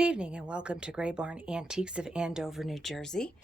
Good evening and welcome to Gray Barn Antiques of Andover, New Jersey.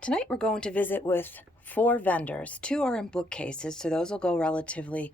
Tonight we're going to visit with 4 vendors. 2 are in bookcases, so those will go relatively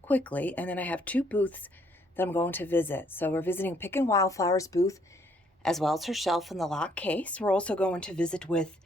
quickly. And then I have 2 booths that I'm going to visit. So we're visiting Pickin Wildflowers booth as well as her shelf in the lock case. We're also going to visit with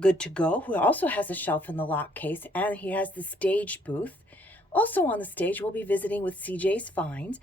Good to Go, who also has a shelf in the lock case, and he has the stage booth. Also on the stage, we'll be visiting with CJ's Finds,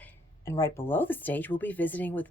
and right below the stage, we'll be visiting with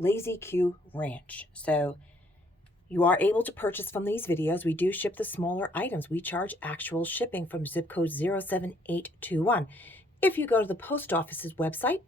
Lazy Q Ranch. So you are able to purchase from these videos. We do ship the smaller items. We charge actual shipping from zip code 07821. If you go to the post office's website,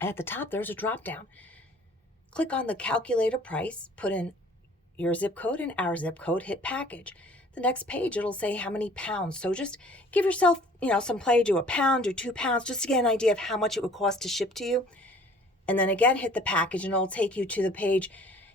at the top there's a drop down. Click on the calculator price, put in your zip code and our zip code, hit package. The next page, it'll say how many pounds. So just give yourself, some play, do a pound or 2 pounds, just to get an idea of how much it would cost to ship to you. And then again, hit the package and it'll take you to the page.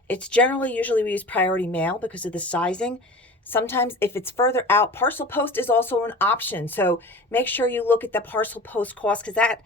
It's usually we use priority mail because of the sizing. Sometimes if it's further out, parcel post is also an option. So make sure you look at the parcel post cost, because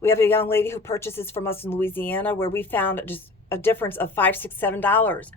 we have a young lady who purchases from us in Louisiana where we found just a difference of $5, $6, $7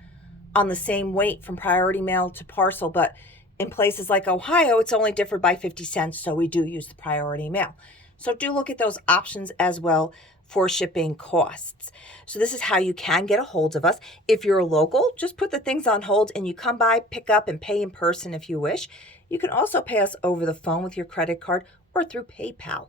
on the same weight from priority mail to parcel. But in places like Ohio, it's only differed by 50 cents. So we do use the priority mail. So do look at those options as well for shipping costs. So this is how you can get a hold of us. If you're a local, just put the things on hold and you come by, pick up, and pay in person if you wish. You can also pay us over the phone with your credit card or through PayPal.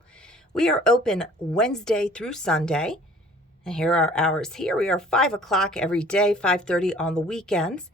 We are open Wednesday through Sunday. And here are our hours here. We are 5 o'clock every day, 5:30 on the weekends.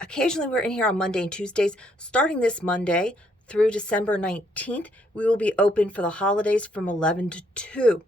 Occasionally we're in here on Monday and Tuesdays. Starting this Monday through December 19th, we will be open for the holidays from 11 to 2.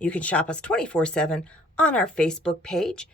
You can shop us 24/7 on our Facebook page,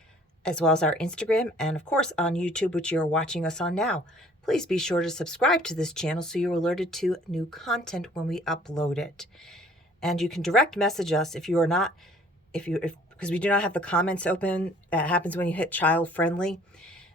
as well as our Instagram, and of course on YouTube, which you're watching us on now. Please be sure to subscribe to this channel so you're alerted to new content when we upload it. And you can direct message us because we do not have the comments open. That happens when you hit child friendly.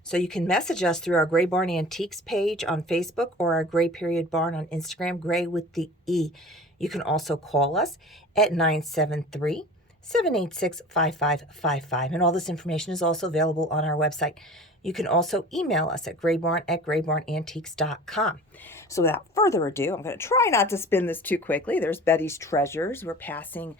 So you can message us through our Gray Barn Antiques page on Facebook or our Gray Period Barn on Instagram, Gray with the E. You can also call us at 973-786-5555. And all this information is also available on our website. You can also email us at graybarn@graybarnantiques.com. So without further ado, I'm going to try not to spin this too quickly. There's Betty's Treasures. We're passing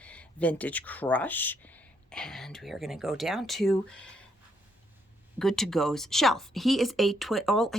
Vintage Crush. And we are going to go down to Good to Go's shelf. He is all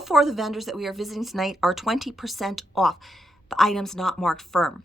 4 of the vendors that we are visiting tonight are 20% off the items not marked firm.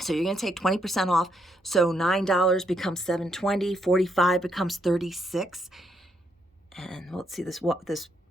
So you're going to take 20% off. So $9 becomes $7.20, $45 becomes $36. And let's see, this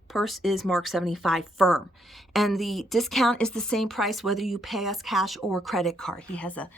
purse is marked $75 firm. And the discount is the same price whether you pay us cash or credit card. He has a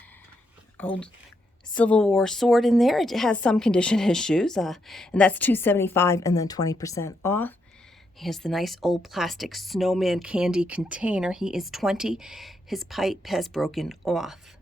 old Civil War sword in there. It has some condition issues, and that's $2.75 and then 20% off. He has the nice old plastic snowman candy container. He is $20. His pipe has broken off.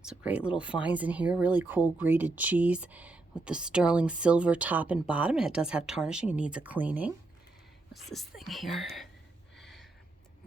So great little finds in here. Really cool grated cheese with the sterling silver top and bottom. It does have tarnishing and needs a cleaning. What's this thing here?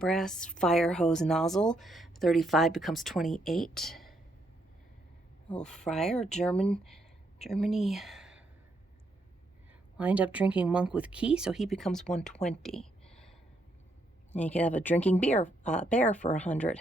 Brass fire hose nozzle. $35 becomes $28. Little fryer, Germany. Lined up drinking monk with key, so he becomes $120. And you can have a drinking bear for $100.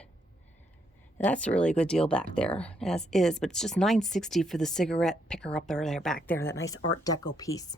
That's a really good deal back there, as is, but it's just $9.60 for the cigarette picker up there back there, that nice Art Deco piece.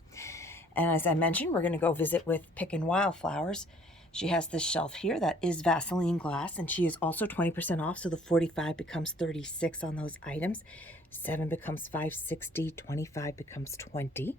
And as I mentioned, we're going to go visit with Pickin Wildflowers. She has this shelf here that is Vaseline glass, and she is also 20% off, so the $45 becomes $36 on those items. $7 becomes $5.60, $25 becomes $20.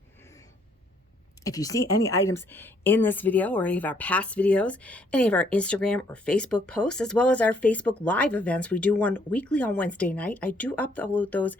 If you see any items in this video or any of our past videos, any of our Instagram or Facebook posts, as well as our Facebook Live events, we do one weekly on Wednesday night. I do upload those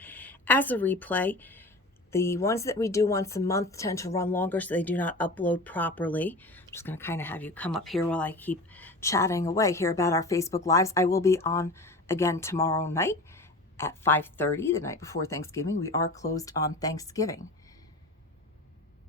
as a replay. The ones that we do once a month tend to run longer, so they do not upload properly. I'm just going to kind of have you come up here while I keep chatting away here about our Facebook Lives. I will be on again tomorrow night at 5:30, the night before Thanksgiving. We are closed on Thanksgiving.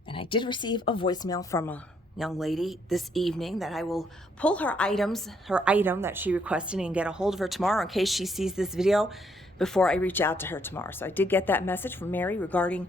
And I did receive a voicemail from a young lady this evening that I will pull her item that she requested and get a hold of her tomorrow in case she sees this video. before I reach out to her tomorrow. So I did get that message from Mary regarding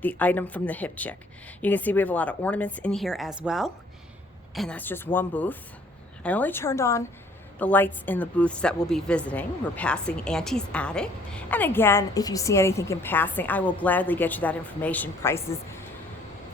the item from the hip chick. You can see we have a lot of ornaments in here as well. And that's just one booth. I only turned on the lights in the booths that we'll be visiting. We're passing Auntie's Attic. And again, if you see anything in passing, I will gladly get you that information, prices,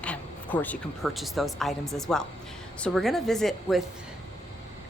and of course you can purchase those items as well. So we're gonna visit with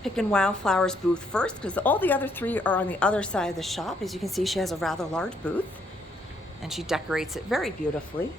Pickin Wildflowers booth first, because all the other three are on the other side of the shop. As you can see, she has a rather large booth and she decorates it very beautifully.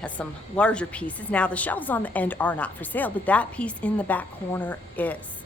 Has some larger pieces. Now the shelves on the end are not for sale, but that piece in the back corner is.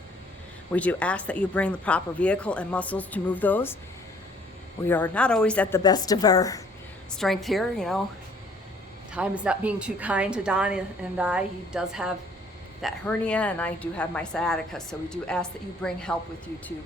We do ask that you bring the proper vehicle and muscles to move those. We are not always at the best of our strength here, you know. Time is not being too kind to Don and I. He does have that hernia and I do have my sciatica, so we do ask that you bring help with you to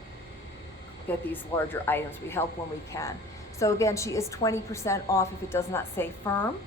get these larger items. We help when we can. So again, she is 20% off if it does not say firm.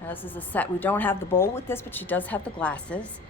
Now this is a set. We don't have the bowl with this, but she does have the glasses.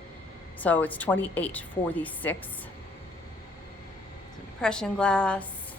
So it's $28 for these 6. So depression glass.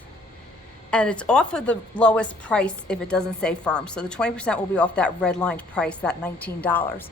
And it's off of the lowest price if it doesn't say firm. So the 20% will be off that red lined price, that $19.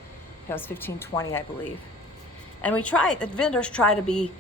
It was $15.20, I believe. And the vendors try to be,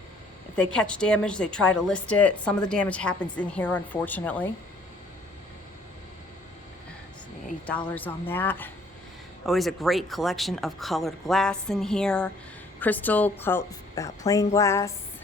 if they catch damage, they try to list it. Some of the damage happens in here, unfortunately. So $8 on that. Always a great collection of colored glass in here. Crystal, plain glass.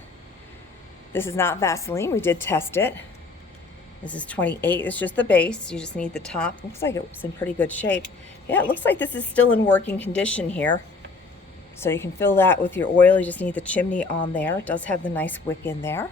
This is not Vaseline. We did test it. This is $28. It's just the base. You just need the top. Looks like it was in pretty good shape. Yeah, it looks like this is still in working condition here. So you can fill that with your oil. You just need the chimney on there. It does have the nice wick in there.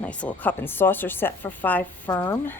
Nice little cup and saucer set for $5 firm.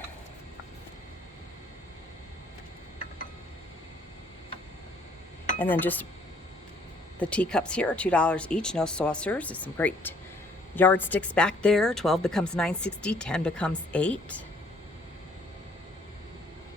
And then just the teacups here are $2 each, no saucers. There's some great yardsticks back there. 12 becomes $9.60, 10 becomes $8.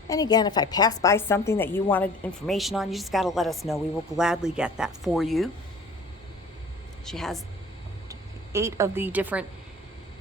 And again, if I pass by something that you wanted information on, you just got to let us know. We will gladly get that for you. She has 8 of the different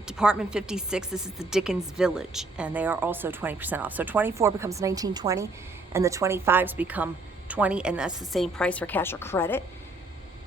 Department 56. This is the Dickens Village, and they are also 20% off. So 24 becomes $19.20, and the 25s become $20, and that's the same price for cash or credit.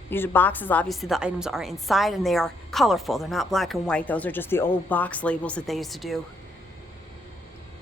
These are boxes. Obviously, the items are inside, and they are colorful. They're not black and white. Those are just the old box labels that they used to do.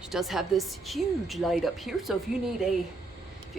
She does have this huge light up here, so if you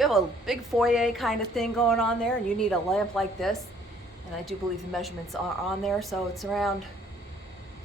have a big foyer kind of thing going on there, and you need a lamp like this, and I do believe the measurements are on there, so it's around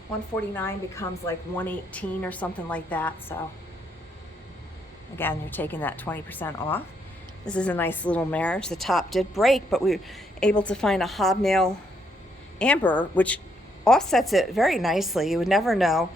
149 becomes like 118 or something like that. So again, you're taking that 20% off. This is a nice little marriage. The top did break, but we were able to find a hobnail amber, which offsets it very nicely. You would never know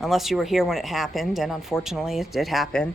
unless you were here when it happened, and unfortunately it did happen.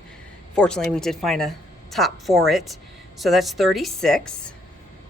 Fortunately, we did find a top for it. So that's $36.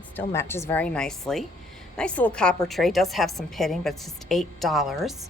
Still matches very nicely. Nice little copper tray. Does have some pitting, but it's just $8.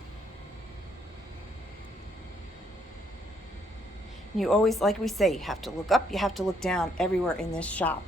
You always, like we say, you have to look up, you have to look down everywhere in this shop.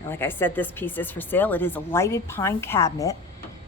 And like I said, this piece is for sale. It is a lighted pine cabinet.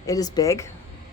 It is big.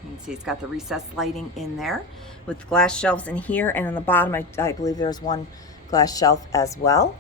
You can see it's got the recessed lighting in there with glass shelves in here, and in the bottom I believe there's one glass shelf as well.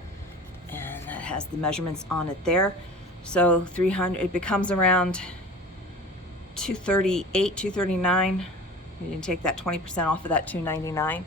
And that has the measurements on it there. So 300, it becomes around 238, 239. You can take that 20% off of that 299.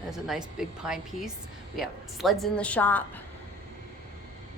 There's a nice big pine piece. We have sleds in the shop.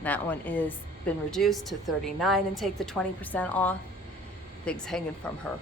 That one is been reduced to 39 and take the 20% off. Things hanging from her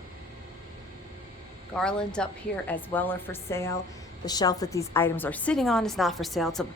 garland up here as well are for sale. The shelf that these items are sitting on is not for sale. It's a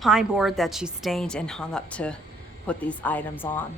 pine board that she stained and hung up to put these items on.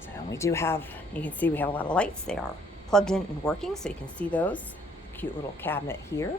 So we do have, you can see we have a lot of lights. They are plugged in and working, so you can see those. Cute little cabinet here.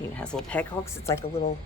Even has little peg hooks. It's like a little,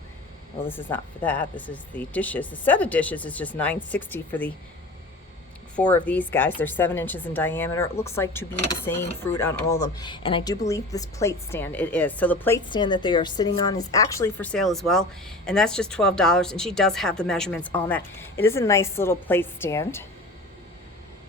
well, this is not for that. This is the dishes. The set of dishes is just $9.60 for the 4 of these guys. They're 7 inches in diameter. It looks like to be the same fruit on all of them. And I do believe this plate stand, it is. So the plate stand that they are sitting on is actually for sale as well. And that's just $12. And she does have the measurements on that. It is a nice little plate stand.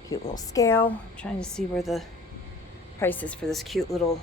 Cute little scale. I'm trying to see where the prices for this cute little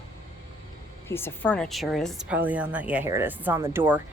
piece of furniture is. It's probably on the, yeah, here it is. It's on the door.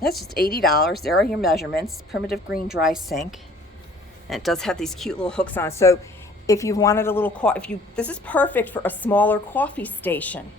That's just $80. There are your measurements. Primitive green dry sink. And it does have these cute little hooks on it. So if you wanted a little this is perfect for a smaller coffee station.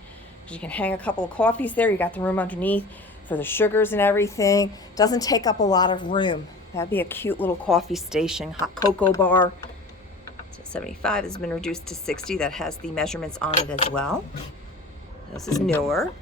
You can hang a couple of coffees there. You got the room underneath for the sugars and everything. Doesn't take up a lot of room. That'd be a cute little coffee station. Hot cocoa bar. So 75 has been reduced to 60. That has the measurements on it as well. This is newer,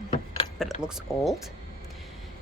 but it looks old.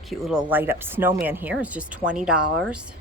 Cute little light up snowman here is just $20.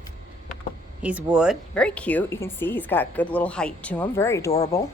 He's wood, very cute. You can see he's got good little height to him, very adorable.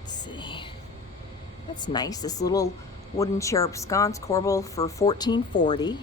Let's see, that's nice. This little wooden cherub sconce corbel for $14.40.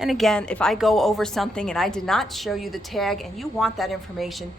And again, if I go over something and I did not show you the tag and you want that information,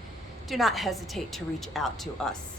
do not hesitate to reach out to us.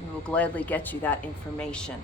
We will gladly get you that information.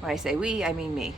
When I say we, I mean me.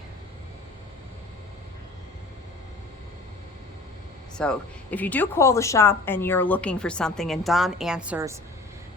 So if you do call the shop and you're looking for something and Don answers,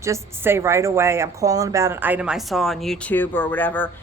just say right away, I'm calling about an item I saw on YouTube or whatever,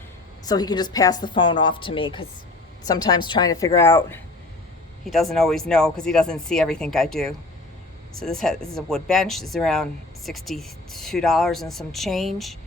so he can just pass the phone off to me, because sometimes trying to figure out, he doesn't always know because he doesn't see everything I do. So this is a wood bench. This is around $62 and some change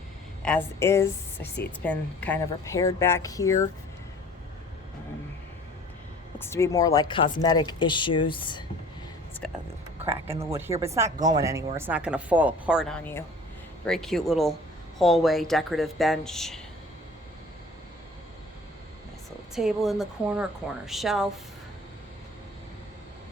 as is. I see it's been kind of repaired back here. Looks to be more like cosmetic issues. It's got a crack in the wood here, but it's not going anywhere. It's not going to fall apart on you. Very cute little hallway decorative bench. Nice little table in the corner shelf.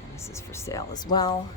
And this is for sale as well.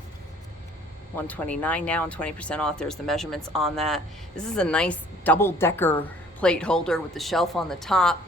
$129 now and 20% off. There's the measurements on that. This is a nice double-decker plate holder with the shelf on the top.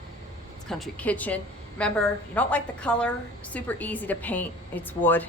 It's country kitchen. Remember, if you don't like the color, super easy to paint. It's wood.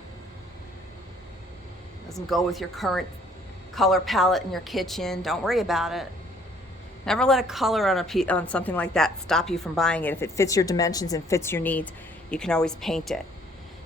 Doesn't go with your current color palette in your kitchen. Don't worry about it. Never let a color on something like that stop you from buying it. If it fits your dimensions and fits your needs, you can always paint it.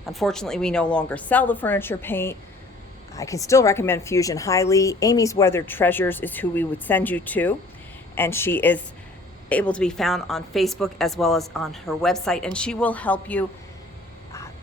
Unfortunately, we no longer sell the furniture paint. I can still recommend Fusion highly. Amy's Weathered Treasures is who we would send you to, and she is able to be found on Facebook as well as on her website, and she will help you,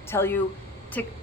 tell you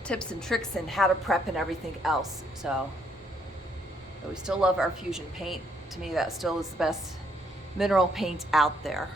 tips and tricks and how to prep and everything else. So we still love our Fusion paint. To me, that still is the best mineral paint out there.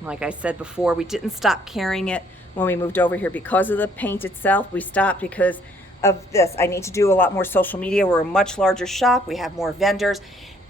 Like I said before, we didn't stop carrying it when we moved over here because of the paint itself. We stopped because of this. I need to do a lot more social media. We're a much larger shop. We have more vendors,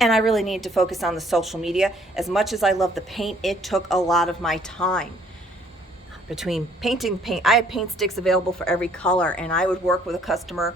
and I really need to focus on the social media. As much as I love the paint, it took a lot of my time. Between painting paint, I had paint sticks available for every color, and I would work with a customer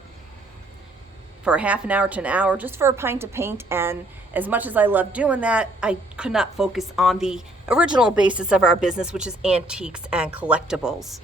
for a half an hour to an hour just for a pint of paint. And as much as I love doing that, I could not focus on the original basis of our business, which is antiques and collectibles.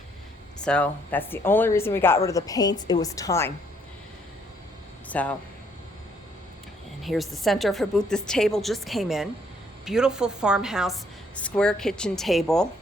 So that's the only reason we got rid of the paints. It was time. So, and here's the center of her booth. This table just came in. Beautiful farmhouse square kitchen table.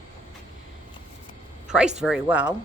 Priced very well.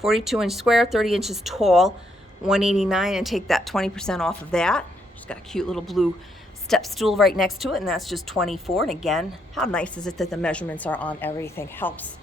42-inch square, 30 inches tall, $189, and take that 20% off of that. She's got a cute little blue step stool right next to it, and that's just $24. And again, how nice is it that the measurements are on everything? Helps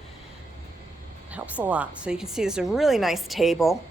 a lot. So you can see this is a really nice table.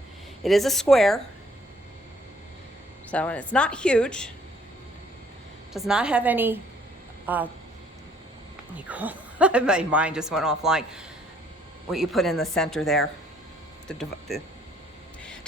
It is a square, so, and it's not huge. Does not have any what do you call my mind just went offline. What you put in the center there, to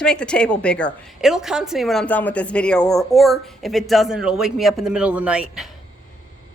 make the table bigger. It'll come to me when I'm done with this video, or if it doesn't, it'll wake me up in the middle of the night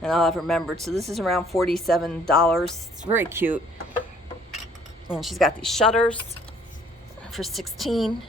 and I'll have remembered. So this is around $47. It's very cute. And she's got these shutters for $16,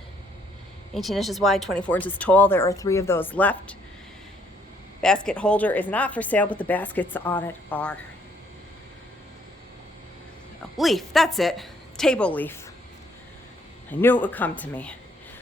18 inches wide, 24 inches tall. There are 3 of those left. Basket holder is not for sale, but the baskets on it are. Leaf, that's it. Table leaf. I knew it would come to me.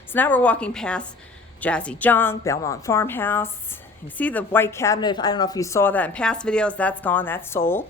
So now we're walking past Jazzy Junk, Belmont Farmhouse. You see the white cabinet, I don't know if you saw that in past videos, that's gone, that's sold.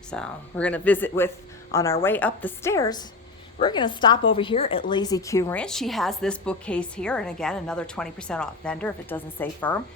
So we're gonna visit with, on our way up the stairs, we're gonna stop over here at Lazy Q Ranch. She has this bookcase here, and again, another 20% off vendor if it doesn't say firm.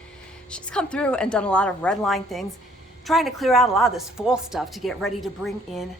She's come through and done a lot of red line things, trying to clear out a lot of this fall stuff to get ready to bring in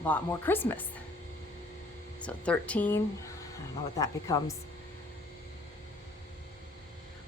a lot more Christmas. So 13, I don't know what that becomes.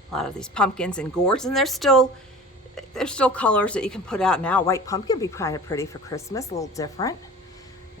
A lot of these pumpkins and gourds, and there's still colors that you can put out now. White pumpkin would be kind of pretty for Christmas, a little different.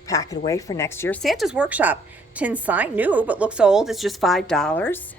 Pack it away for next year. Santa's Workshop tin sign, new but looks old. It's just $5.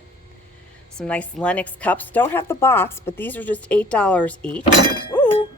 Some nice Lennox cups. Don't have the box, but these are just $8 each. Ooh,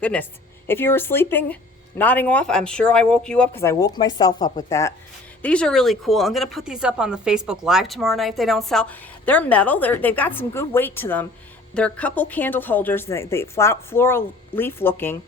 goodness. If you were sleeping, nodding off, I'm sure I woke you up because I woke myself up with that. These are really cool. I'm going to put these up on the Facebook Live tomorrow night if they don't sell. They're metal. They've got some good weight to them. They're couple candle holders. They floral leaf looking.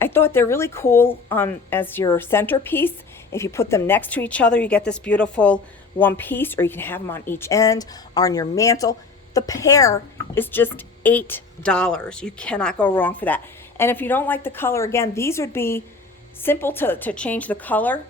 I thought they're really cool as your centerpiece. If you put them next to each other, you get this beautiful one piece, or you can have them on each end, on your mantle. The pair is just $8. You cannot go wrong for that. And if you don't like the color, again, these would be simple to change the color.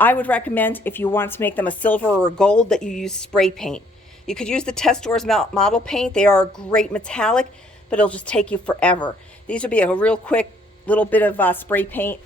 I would recommend, if you want to make them a silver or a gold, that you use spray paint. You could use the Testors model paint. They are a great metallic, but it'll just take you forever. These would be a real quick little bit of spray paint.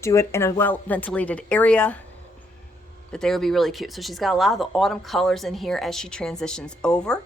Do it in a well-ventilated area, but they would be really cute. So she's got a lot of the autumn colors in here as she transitions over.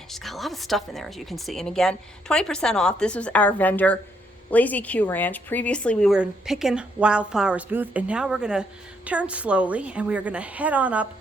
And she's got a lot of stuff in there, as you can see. And again, 20% off. This was our vendor, Lazy Q Ranch. Previously, we were in Pickin Wildflowers booth, and now we're going to turn slowly, and we are going to head on up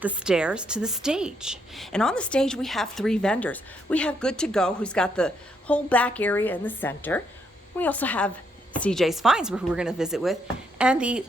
the stairs to the stage. And on the stage, we have 3 vendors. We have Good to Go, who's got the whole back area in the center. We also have CJ's Finds, who we're going to visit with, and the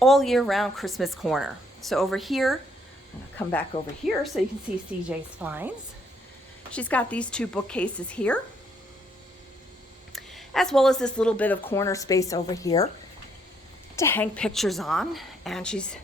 all year round Christmas corner. So over here, I'm going to come back over here so you can see CJ's Finds. She's got these 2 bookcases here, as well as this little bit of corner space over here to hang pictures on. And she's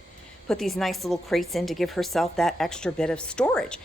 put these nice little crates in to give herself that extra bit of storage.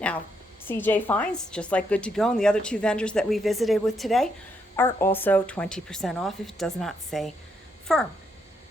Now, CJ Finds, just like Good to Go and the other 2 vendors that we visited with today, are also 20% off if it does not say firm.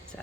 So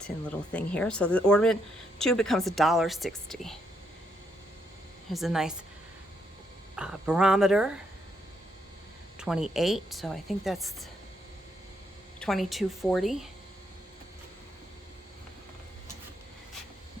tin little thing here. So the ornament tube becomes $1.60. Here's a nice barometer, 28. So I think that's $22.40.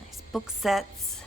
Nice book sets.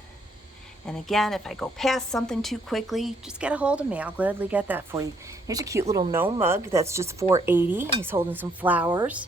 And again, if I go past something too quickly, just get a hold of me. I'll gladly get that for you. Here's a cute little gnome mug that's just $4.80. He's holding some flowers.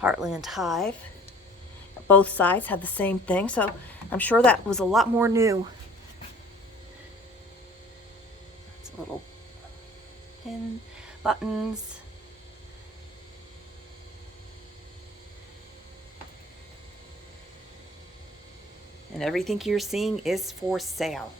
Heartland Hive. Both sides have the same thing, so I'm sure that was a lot more new. That's a little pin, buttons. And everything you're seeing is for sale.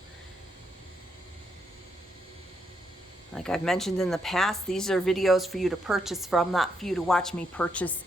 Like I've mentioned in the past, these are videos for you to purchase from, not for you to watch me purchase.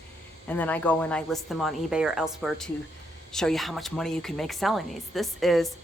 And then I go and I list them on eBay or elsewhere to show you how much money you can make selling these. This is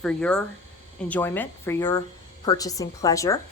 for your enjoyment, for your purchasing pleasure.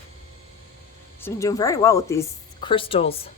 So I'm doing very well with these crystals.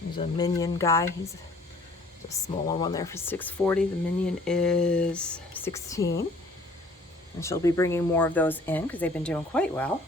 There's a minion guy. He's a smaller one there for $6.40. The minion is $16. And she'll be bringing more of those in because they've been doing quite well.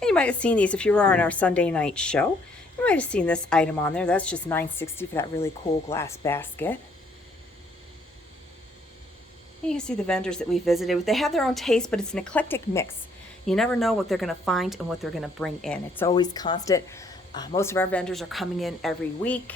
And you might have seen these if you were on our Sunday night show. You might have seen this item on there. That's just $9.60 for that really cool glass basket. And you can see the vendors that we visited with. They have their own taste, but it's an eclectic mix. You never know what they're going to find and what they're going to bring in. It's always constant. Most of our vendors are coming in every week,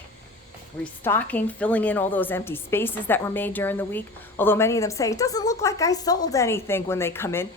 restocking, filling in all those empty spaces that were made during the week. Although many of them say, it doesn't look like I sold anything when they come in.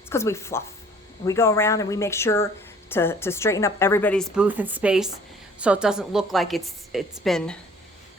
It's because we fluff. We go around and we make sure to straighten up everybody's booth and space so it doesn't look like it's been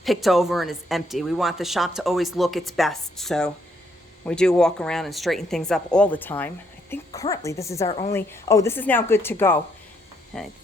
picked over and is empty. We want the shop to always look its best. So we do walk around and straighten things up all the time. I think currently this is our only, oh, this is now Good to Go.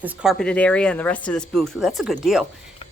This carpeted area and the rest of this booth. Ooh, that's a good deal.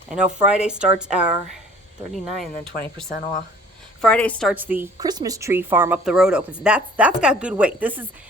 I know Friday starts our $39 and then 20% off. Friday starts the Christmas tree farm up the road opens. That's got good weight.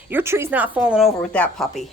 Your tree's not falling over with that puppy.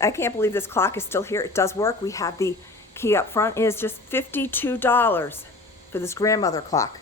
I can't believe this clock is still here. It does work. We have the key up front. It is just $52 for this grandmother clock.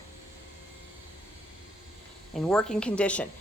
In working condition.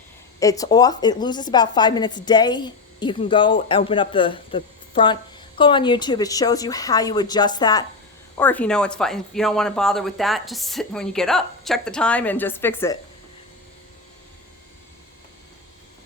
It's off. It loses about 5 minutes a day. You can go open up the front. Go on YouTube. It shows you how you adjust that. Or if you know it's fine, if you don't want to bother with that, just sit when you get up, check the time, and just fix it.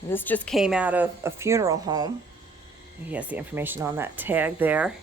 And this just came out of a funeral home. He has the information on that tag there.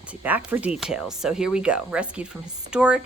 Let's see, back for details. So here we go. Rescued from historic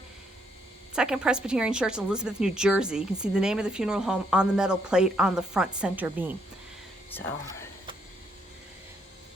Second Presbyterian Church in Elizabeth, New Jersey. You can see the name of the funeral home on the metal plate on the front center beam. So,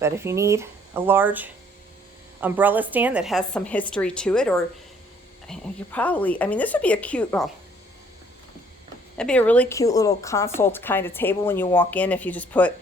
but if you need a large umbrella stand that has some history to it, or you probably, this would be a cute, well, that'd be a really cute little console kind of table when you walk in if you just put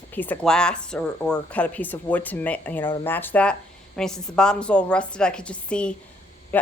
a piece of glass or cut a piece of wood to match that. Since the bottom's all rusted, I could just see,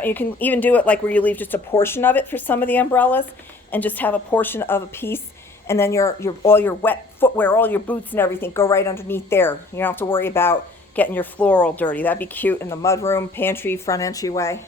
you can even do it like where you leave just a portion of it for some of the umbrellas and just have a portion of a piece, and then all your wet footwear, all your boots and everything go right underneath there. You don't have to worry about getting your floor all dirty. That'd be cute in the mudroom, pantry, front entryway.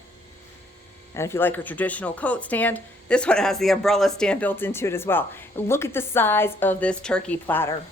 And if you like a traditional coat stand, this one has the umbrella stand built into it as well. Look at the size of this turkey platter.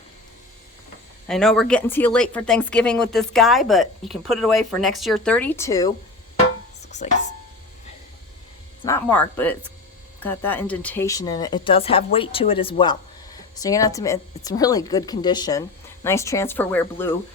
I know we're getting to you late for Thanksgiving with this guy, but you can put it away for next year, 32. This looks like it's not marked, but it's got that indentation in it. It does have weight to it as well. So you're not to, it's really good condition. Nice transferware blue.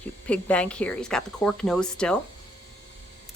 Cute pig bank here. He's got the cork nose still.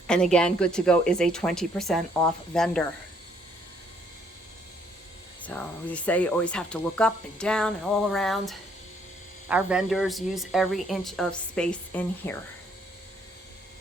And again, Good to Go is a 20% off vendor. So as you say, you always have to look up and down and all around. Our vendors use every inch of space in here.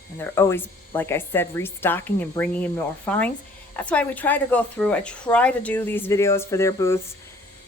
And they're always, like I said, restocking and bringing in more finds. That's why we try to go through. I try to do these videos for their booths.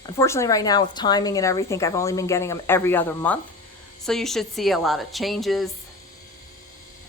Unfortunately, right now with timing and everything, I've only been getting them every other month. So you should see a lot of changes.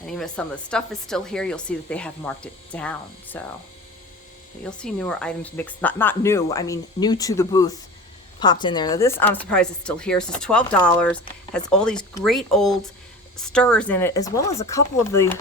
And even if some of the stuff is still here, you'll see that they have marked it down. So you'll see newer items mixed, not new, new to the booth popped in there. Now this, I'm surprised it's still here. This is $12. Has all these great old stirrers in it, as well as a couple of the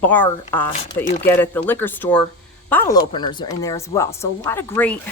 bar that you get at the liquor store. Bottle openers are in there as well. So a lot of great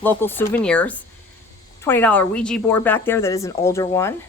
local souvenirs. $20 Ouija board back there. That is an older one.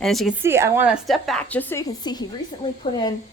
And as you can see, I want to step back just so you can see he recently put in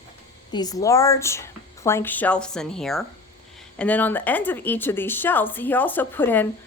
these large plank shelves in here. And then on the end of each of these shelves, he also put in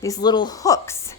these little hooks.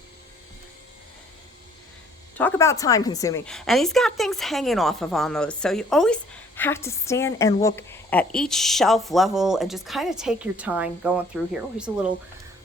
Talk about time consuming. And he's got things hanging off of on those. So you always have to stand and look at each shelf level and just kind of take your time going through here. Oh, here's a little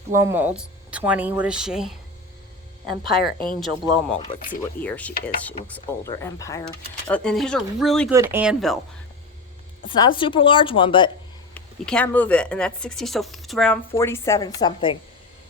blow mold. 20, what is she? Empire Angel blow mold. Let's see what year she is. She looks older. Empire. And here's a really good anvil. It's not a super large one, but you can move it. And that's 60, so it's around 47 something.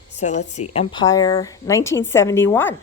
So let's see. Empire 1971.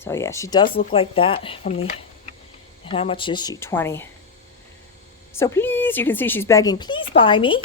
So yeah, she does look like that from the, and how much is she? 20. So please, you can see she's begging, please buy me.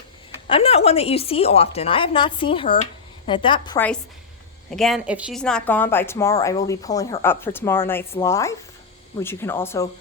I'm not one that you see often. I have not seen her. And at that price, again, if she's not gone by tomorrow, I will be pulling her up for tomorrow night's live, which you can also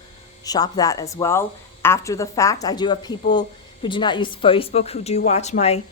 shop that as well. After the fact, I do have people who do not use Facebook who do watch my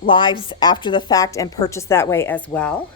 lives after the fact and purchase that way as well.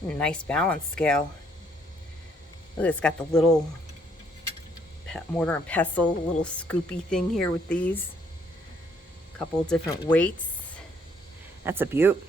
Nice balance scale. Look, it's got the little mortar and pestle, little scoopy thing here with these. A couple different weights. That's a beaut.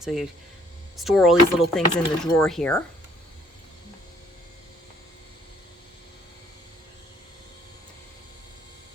So you store all these little things in the drawer here.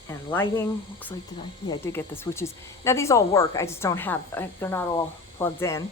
And lighting, looks like, I did get the switches. Now these all work, I just don't have, they're not all plugged in.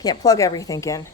Can't plug everything in.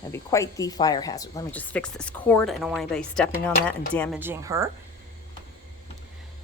That'd be quite the fire hazard. Let me just fix this cord. I don't want anybody stepping on that and damaging her.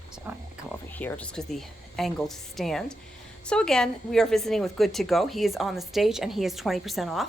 So I'm gonna come over here just because the angle to stand. So again, we are visiting with Good to Go. He is on the stage and he is 20% off.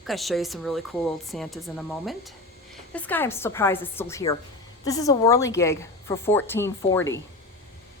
I'm gonna show you some really cool old Santas in a moment. This guy, I'm surprised is still here. This is a whirligig for $14.40.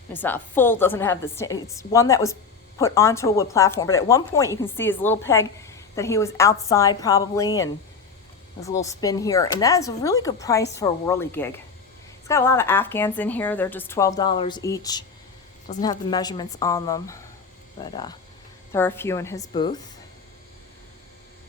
It's not full, doesn't have the, it's one that was put onto a wood platform, but at one point you can see his little peg that he was outside probably, and there's a little spin here, and that is a really good price for a whirligig. It's got a lot of Afghans in here. They're just $12 each. Doesn't have the measurements on them, but there are a few in his booth.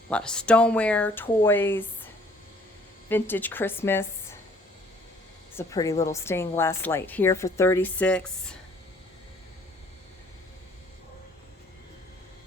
A lot of stoneware, toys, vintage Christmas. It's a pretty little stained glass light here for $36.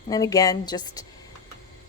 And again, just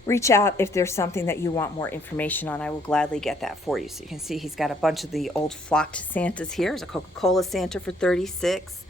reach out if there's something that you want more information on. I will gladly get that for you. So you can see he's got a bunch of the old flocked Santas here. There's a Coca-Cola Santa for $36.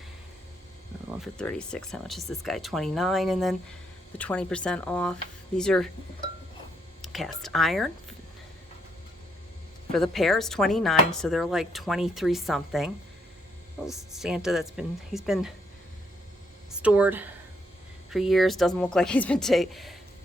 Another one for $36. How much is this guy? $29. And then the 20% off. These are cast iron. For the pair is $29, so they're like 23 something. Little Santa he's been stored for years. Doesn't look like he's been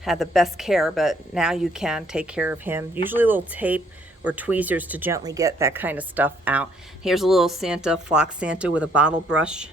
had the best care, but now you can take care of him. Usually a little tape or tweezers to gently get that kind of stuff out. Here's a little Santa, flock Santa with a bottle brush.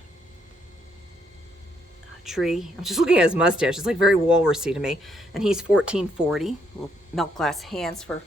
Tree. I'm just looking at his mustache. It's like very walrusy to me. And he's $14.40. Little milk glass hands for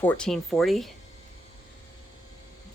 $14.40.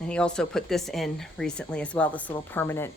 And he also put this in recently as well, this little permanent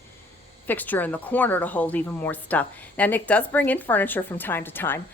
fixture in the corner to hold even more stuff. Now Nick does bring in furniture from time to time.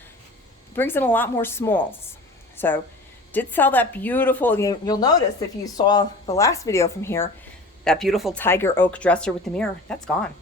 Brings in a lot more smalls. So did sell that beautiful, you'll notice if you saw the last video from here, that beautiful tiger oak dresser with the mirror, that's gone.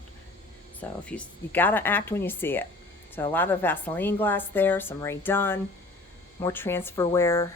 So if you gotta act when you see it. So a lot of Vaseline glass there, some Ray Dunn, more transferware.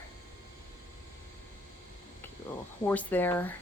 Cute little horse there.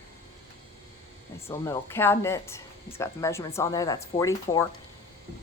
Nice little metal cabinet. He's got the measurements on there. That's $44.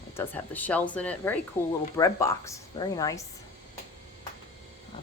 It does have the shelves in it. Very cool little bread box. Very nice.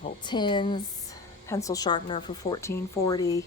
Old tins. Pencil sharpener for $14.40.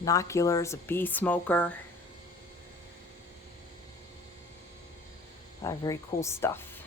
Binoculars, a bee smoker. A lot of very cool stuff.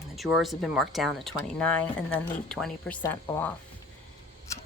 And the drawers have been marked down to $29, and then the 20% off.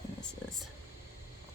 And this is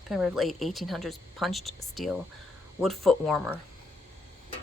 kind of late 1800s punched steel wood foot warmer.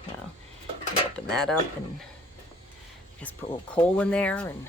Now, you open that up and I guess put a little coal in there. And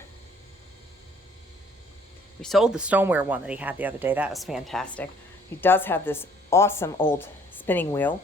we sold the stoneware one that he had the other day. That was fantastic. He does have this awesome old spinning wheel,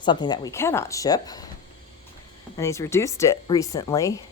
something that we cannot ship, and he's reduced it recently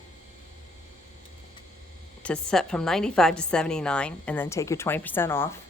to set from $95 to $79, and then take your 20% off.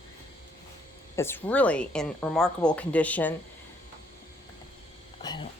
It's really in remarkable condition.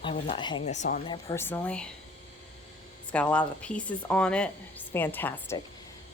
I would not hang this on there personally. It's got a lot of the pieces on it. It's fantastic.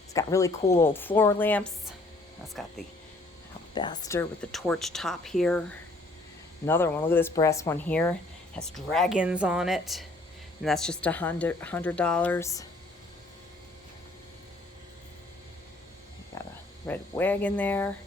It's got really cool old floor lamps. It's got the alabaster with the torch top here. Another one, look at this brass one here. It has dragons on it. And that's just $100. Got a red wagon there.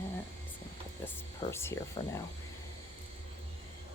Let's put this purse here for now.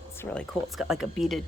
It's really cool. It's got like a beaded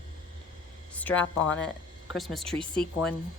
strap on it. Christmas tree sequin.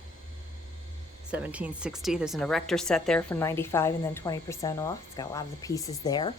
$17.60. There's an erector set there for $95 and then 20% off. It's got a lot of the pieces there.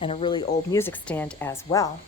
And a really old music stand as well.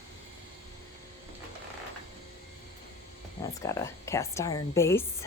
And it's got a cast iron base.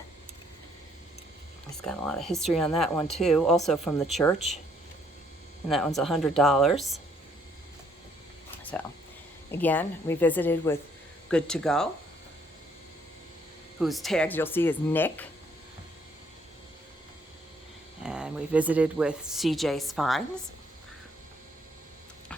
It's got a lot of history on that one too, also from the church. And that one's $100. So, again, we visited with Good to Go, whose tags you'll see is Nick. And we visited with CJ Spines,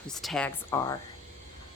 whose tags are,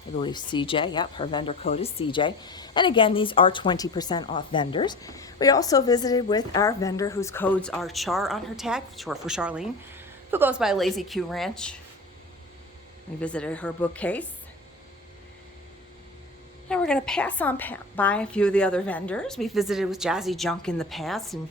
I believe, CJ. Yep, her vendor code is CJ. And again, these are 20% off vendors. We also visited with our vendor whose codes are Char on her tag, short for Charlene, who goes by Lazy Q Ranch. We visited her bookcase. And we're going to pass on by a few of the other vendors. We visited with Jazzy Junk in the past. And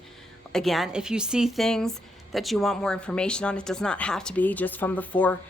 again, if you see things that you want more information on, it does not have to be just from the four,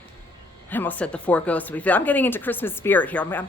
I almost said the four ghosts. I'm getting into Christmas spirit here. I'm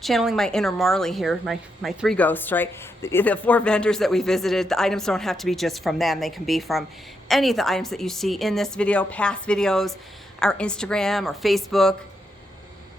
channeling my inner Marley here, my three ghosts, right? The four vendors that we visited, the items don't have to be just from them. They can be from any of the items that you see in this video, past videos, our Instagram or Facebook,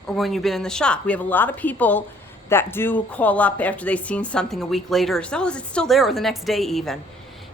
or when you've been in the shop. We have a lot of people that do call up after they've seen something a week later. So, oh, is it still there, or the next day even?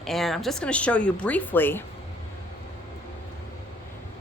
And I'm just going to show you briefly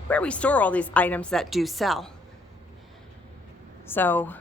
where we store all these items that do sell. So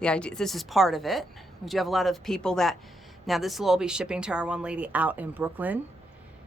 the idea, this is part of it. We do have a lot of people that, now this will all be shipping to our one lady out in Brooklyn.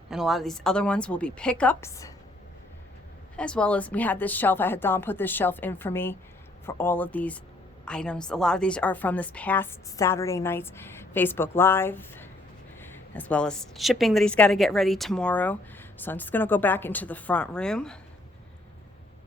And a lot of these other ones will be pickups. As well as we had this shelf, I had Don put this shelf in for me for all of these items. A lot of these are from this past Saturday night's Facebook Live, as well as shipping that he's got to get ready tomorrow. So I'm just going to go back into the front room.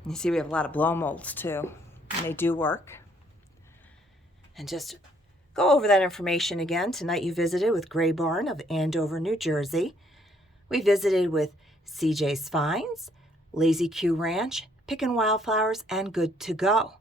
You see we have a lot of blow molds too, and they do work. And just go over that information again. Tonight you visited with Gray Barn of Andover, New Jersey. We visited with CJ's Finds, Lazy Q Ranch, Pickin Wildflowers, and Good to Go.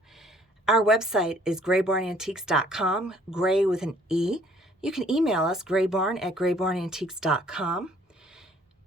Our website is graybarnantiques.com, gray with an E. You can email us, graybarn@graybarnantiques.com.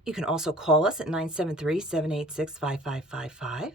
You can also call us at 973-786-5555.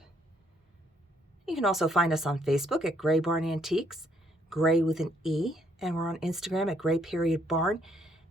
You can also find us on Facebook at Gray Barn Antiques, gray with an E, and we're on Instagram at gray.barn.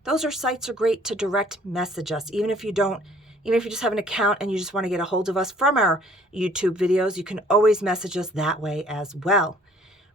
Those sites are great to direct message us. Even if you just have an account and you just want to get a hold of us from our YouTube videos, you can always message us that way as well.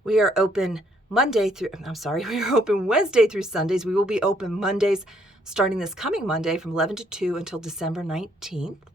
We are open we are open Wednesday through Sundays. We will be open Mondays starting this coming Monday from 11 to 2 until December 19th.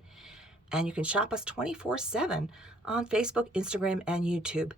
And you can shop us 24/7 on Facebook, Instagram, and YouTube.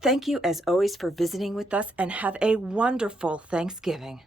Thank you as always for visiting with us, and have a wonderful Thanksgiving.